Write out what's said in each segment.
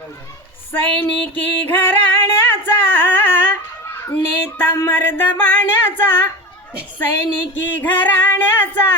सैनिकी घराण्याचा नेता मर्द बाण्याचा, सैनिकी घराण्याचा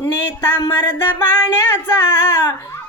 नेता मर्द बाण्याचा,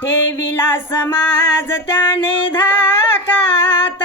ठेविला समाज त्याने धाकात,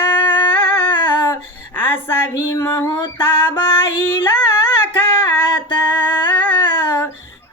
असा भीम होता बाईला खात,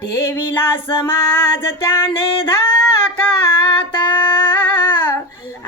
ठेविला समाज त्याने धाकात,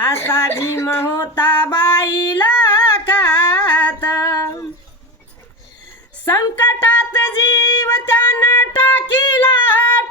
असा भीम होता बाईला खात. संकटात जीव त्यानं टाकीला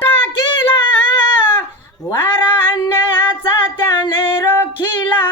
टाकीला, वारा अन्यायाचा त्याने रोखीला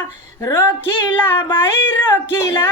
रोखीला बाई रोखीला.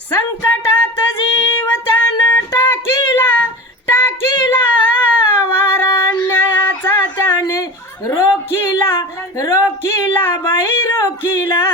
संकटात जीव त्यानं टाकीला टाकीला, वारा अन्यायाचा त्याने रोखीला रोखीला बाई रोखीला.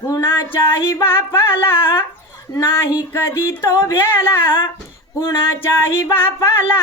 कुणाच्याही बापाला नाही कधी तो भ्याला, कुणाच्याही बापाला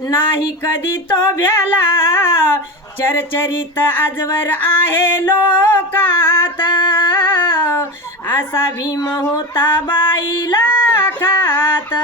नाही कधी तो भ्याला. चरचरित आजवर आहे लोकात, असा भीम होता बाईला खात,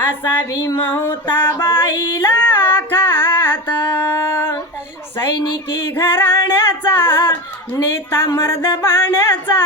असा भीम होता बाईला खात. सैनिकी घराण्याचा नेता मर्द बाण्याचा,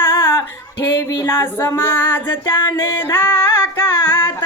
ठेविला समाज त्याने धाकात,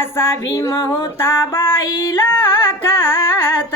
असा भीम होता बाईला खात.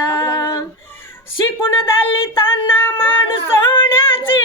शिकून दलितांना माणूस होण्याची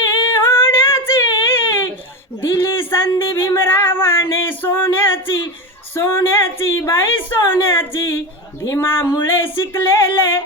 दिली संधी भीमरावाने सोन्याची सोन्याची बाई सोन्याची. भीमामुळे शिकलेले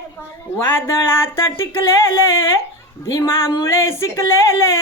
वादळात टिकलेले, भीमामुळे शिकलेले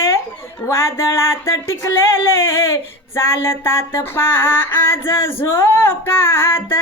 वादळात टिकलेले, चालतात पहा आज झोकात,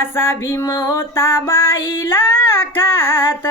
असा भीम होता बाईला खात,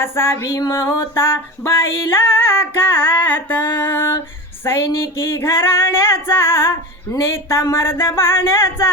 असा भीम होता बाईला खात. सैनिकी घराण्याचा नेता मर्द बाण्याचा,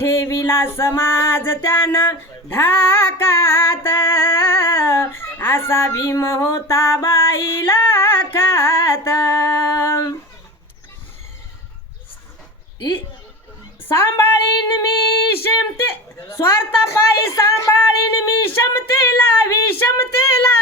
ठेविला समाज त्यानं धाकात, असा भीम होता बाईला खात. सांभाळीन मी क्षमते स्वार्थापायी, सांभाळीन मी क्षमतेला विषमतेला,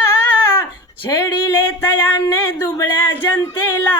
छेडिले तयाने दुबळ्या जनतेला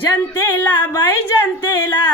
जनतेला बाई जनतेला.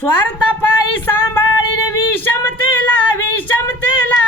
स्वार्थापायी सांभाळीन विषमतेला विषमतेला,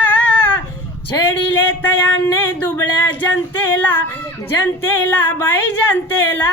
छेडिले तयाने दुबळ्या जनतेला जनतेला बाई जनतेला.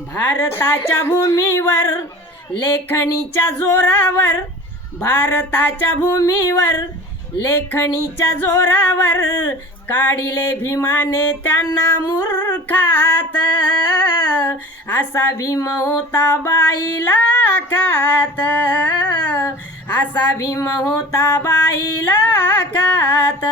भारताच्या भूमीवर लेखणीच्या जोरावर, भारताच्या भूमीवर लेखणीच्या जोरावर, काढिले भीमाने त्यांना मूर्खात, असा भीम होता बाईला खात, असा भीम होता बाईला खात.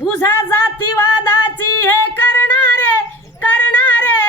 तुझा जातीवादाची हे करणारे करणारे,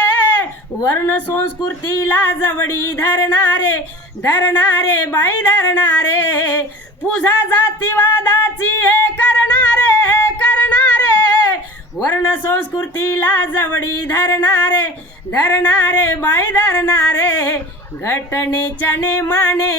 वर्ण संस्कृतीला जवळी धरणारे धरणारे बाई धरणारे. तुझा जातीवादाची हे करणारे करणारे, वर्ण संस्कृतीला जवळी धरणारे धरणारे बाई धरणारे. घटनेच्या नेमाने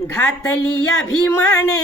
घातली या भीमाने,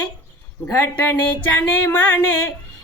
घटनेच्या नेमाने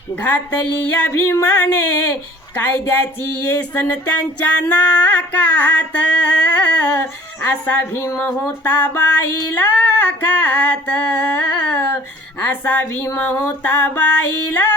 घातली या भीमाने, कायद्याची येसन त्यांच्या नाकात, असा भीम होता बाईला खात, असा भीम होता बाईला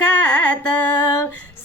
खात.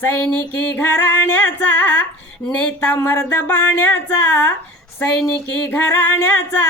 सैनिकी घराण्याचा नेता मर्द बाण्याचा, सैनिकी घराण्याचा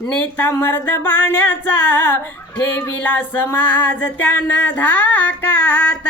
नेता मर्द बाण्याचा, ठेविला समाज त्यानं धाकात,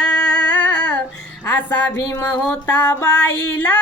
असा भीम होता बाईला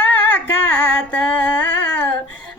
खात,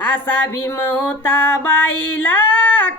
असा भीम होता बाईला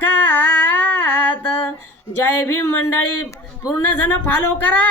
खात. जय भीम मंडळी, पूर्ण जण फॉलो करा,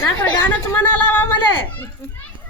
नाहीतर गाणंच म्हणा लावा मला.